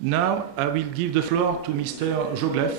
Now I will give the floor to Mr. Joglev.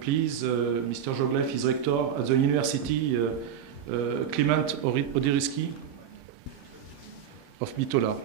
Please, Mr. Joglev is rector at the University Clement Odyriski of Bitola.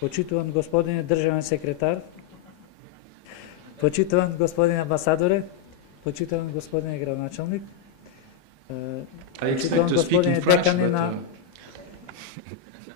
Почитуван господин државен секретар, почитуван господин амбасадоре, почитуван господин градоначалник, почитуван господин деканина,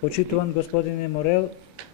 почитуван господин Морел,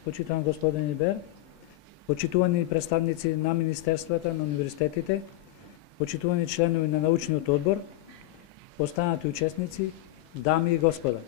почитуван господин Ибер, почитувани представници на министерствата, на университетите, почитувани членови на научниот одбор, останати учесници, дами и господа.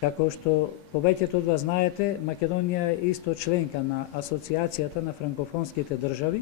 Како што повеќето од вас знаете, Македонија е исто членка на Асоциацијата на франкофонските држави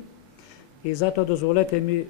и затоа дозволете ми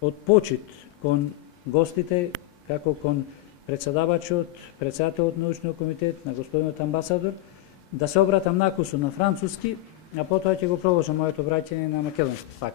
од почит кон гостите, како кон председавачот, председателот на научниот комитет, на господинот амбасадор, да се обратам накусу на француски, а потоа ќе го продолжам моето обраќање на македонски. Пак.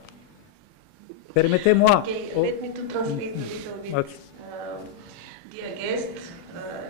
Permettez-moi. Let me to translate a little bit. Okay. Dear guests,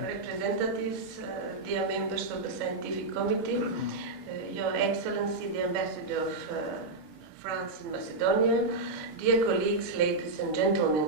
representatives, dear members of the scientific committee, Your Excellency, the Ambassador of France in Macedonia, dear colleagues, ladies and gentlemen,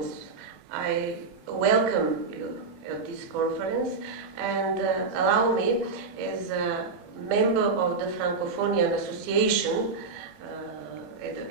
I welcome you at this conference and allow me, as a member of the Francophonian Association,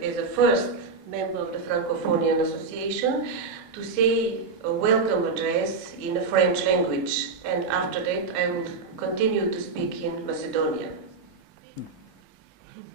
as a first member of the Francophonian Association, to say a welcome address in the French language, and after that I will continue to speak in Macedonian.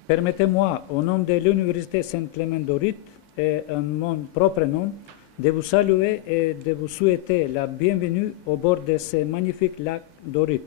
Permettez-moi, au nom de l'Université Saint-Clément d'Orit et en mon propre nom, de vous saluer et de vous souhaiter la bienvenue au bord de ce magnifique lac d'Orit.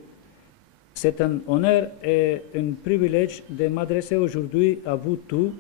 C'est un honneur et un privilège de m'adresser aujourd'hui à vous tous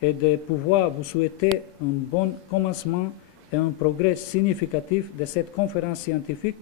et de pouvoir vous souhaiter un bon commencement et un progrès significatif de cette conférence scientifique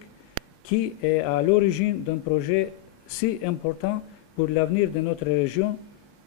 qui est à l'origine d'un projet si important pour l'avenir de notre région,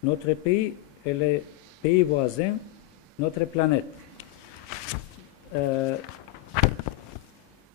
notre pays et les pays voisins, notre planète.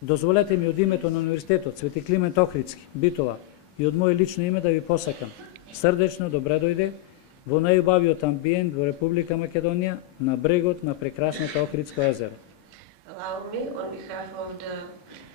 Дозволете ми од името на Университетот Свети Климент Охридски, Битола, и од моје лично име да ви посакам срдечно добре дојде во најубавиот амбиент во Република Македонија на брегот на прекрасното Охридско езеро. Allow me, on behalf of the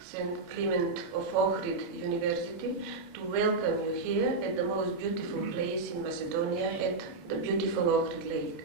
St. Clement of Ohrid University, to welcome you here at the most beautiful place in Macedonia, at the beautiful Ohrid Lake.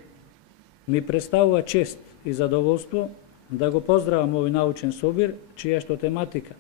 Ми представува чест и задоволство да го поздравам овој научен собир, чија што тематика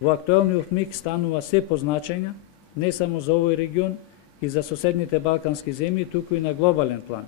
во актуелниот миг станува се позначајна не само за овој регион и за соседните балкански земји, туку и на глобален план.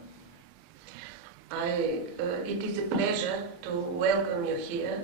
It is a pleasure to welcome you here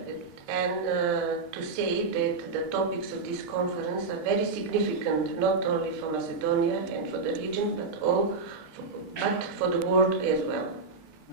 and to say that the topics of this conference are very significant, not only for Macedonia and for the region, but for the world as well.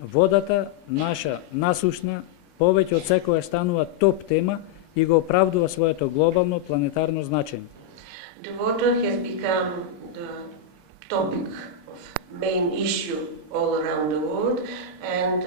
Водата наша насушна повеќе од секоја станува топ тема и го оправдува своето глобално планетарно значење. The water has become the topic of main issue all around the world and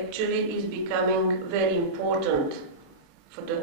actually is becoming very important for the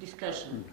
discussion.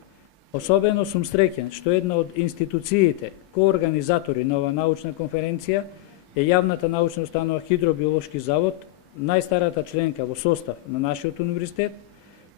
Особено сум среќен што една од институциите коорганизатори на оваа научна конференција е јавната научна установа Хидробиолошки завод, најстарата членка во состав на нашиот универзитет,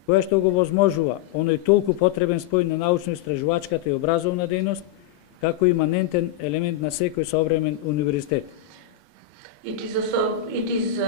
која што го возможува оној толку потребен спој на научно-истражувачката и образовна дејност, како иманентен елемент на секој современ универзитет. It is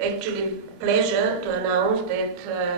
actually pleasure to announce that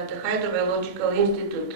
the Hydrobiological Institute,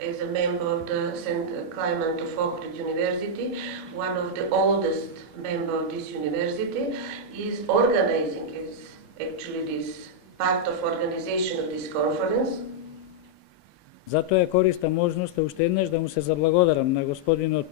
as a member of the St. Clement of Ohrid University, one of the oldest member of this university, is organizing, is actually this part of organization of this conference. Затоа ја користам можноста уште еднаш да му се заблагодарам на господинот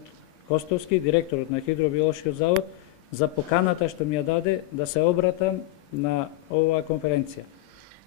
Костовски, директорот на Хидробиолошкиот завод, за поканата што ми ја даде да се обратам на оваа конференција.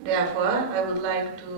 Therefore, I would like to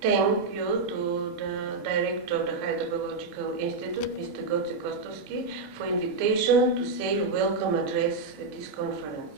thank you to the director of the Hydrobiological Institute, Mr. Goce Kostovski, for invitation to say a welcome address at this conference.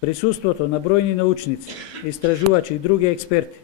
Присуството на бројни научници, истражувачи и други експерти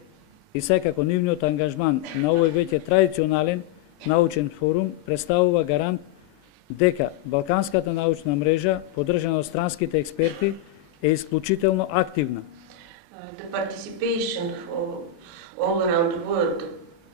и секако нивниот ангажман на овој веќе традиционален, научен форум представува гарант дека Балканската научна мрежа, поддржана од странските експерти, е исклучително активна. The participation for all around the world,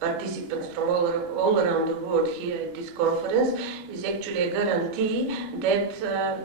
participants from all around the world here at this conference is actually a guarantee that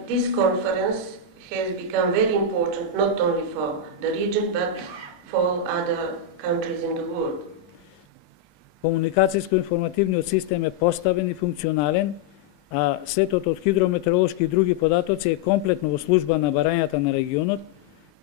this conference has become very important not only for the region but for other countries in the world. Комуникацијско-информативниот систем е поставен и функционален, а сетот од хидрометеоролошки и други податоци е комплетно во служба на барањата на регионот,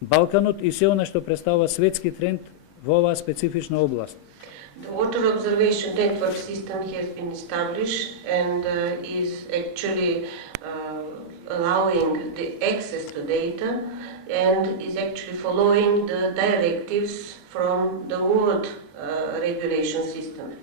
Балканот и се она што представува светски тренд во оваа специфична област. The water observation network system has been established and is actually allowing the access to data and is actually following the directives from the world regulation system.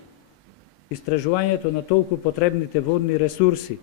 Истражувањето на толку потребните водни ресурси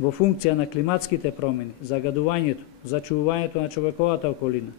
во функција на климатските промени, загадувањето, зачувувањето на човековата околина,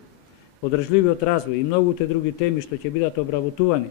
одржливиот развој и многуте други теми што ќе бидат обработувани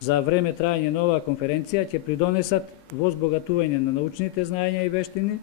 за време трајање на оваа конференција ќе придонесат во збогатување на научните знаења и вештини,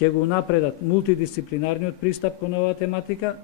ќе го напредат мултидисциплинарниот пристап кон оваа тематика,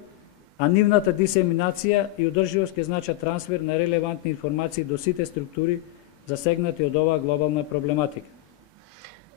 а нивната дисеминација и одржливост ќе значат трансфер на релевантни информации до сите структури засегнати од оваа глобална проблематика.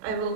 I will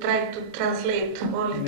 try to translate only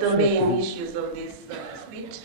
the main issues of this speech.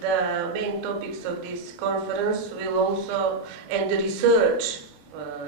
The main topics of this conference will also, and the research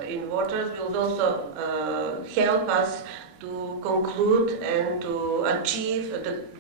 in waters will also help us to conclude and to achieve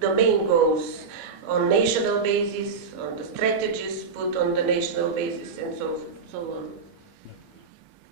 the main goals on national basis, on the strategies put on the national basis and so on.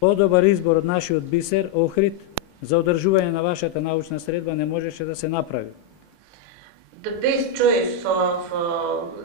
Подобар избор од нашиот бисер, Охрид, за одржување на вашата научна средба не можеше да се направи. The best choice of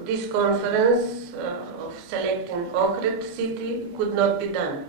this conference of selecting Ohrid city could not be done.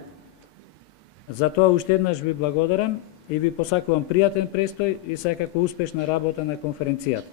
Затоа уште еднаш ви благодарам и ви посакувам пријатен престој и секако успешна работа на конференцијата.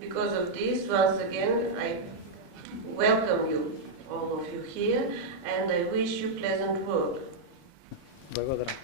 Because of this, once again, I welcome you, all of you here, and I wish you pleasant work. Благодарам.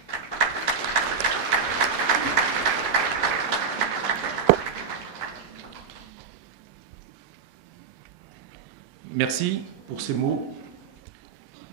Merci pour ces mots.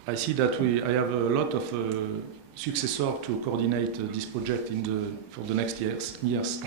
I see that I have a lot of successors to coordinate this project for the next years.